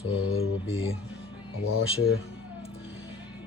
So there will be a washer,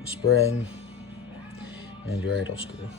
a spring, and your idle screw.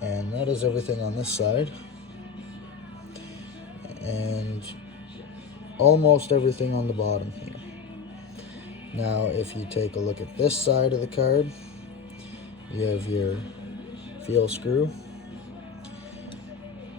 And that is everything on this side. And almost everything on the bottom here. Now, if you take a look at this side of the card, you have your field screw.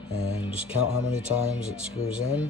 And just count how many times it screws in.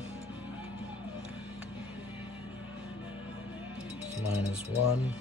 So mine is 1,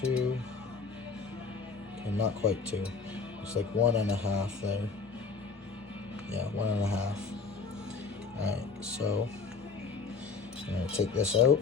2, okay, not quite 2. It's like 1.5 there. Yeah, 1.5. Alright, so I'm going to take this out.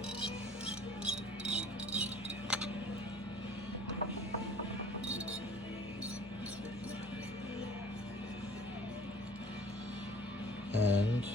And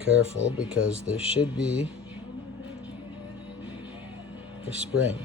careful, because there should be a spring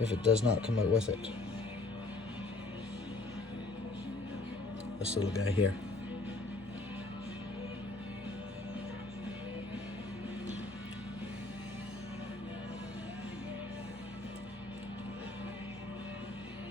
if it does not come out with it. This little guy here.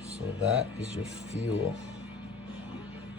So that is your fuel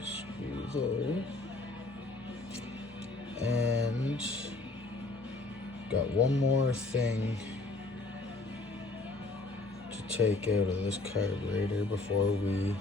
screw there. And got one more thing to take out of this carburetor before we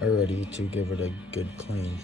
are ready to give it a good clean.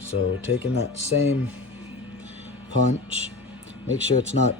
So taking that same punch, make sure it's not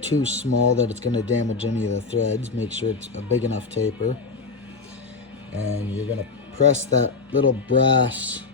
too small that it's going to damage any of the threads. Make sure it's a big enough taper, and you're going to press that little brass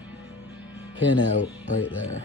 pin out right there.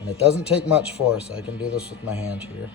And it doesn't take much force. I can do this with my hand here.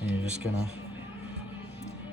And you're just gonna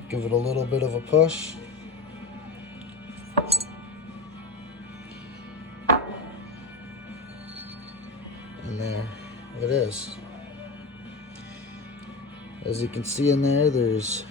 give it a little bit of a push. And there it is. As you can see in there, there's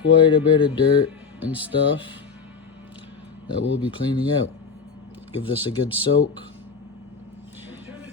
quite a bit of dirt and stuff that we'll be cleaning out. Give this a good soak,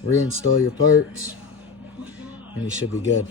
reinstall your parts, and you should be good.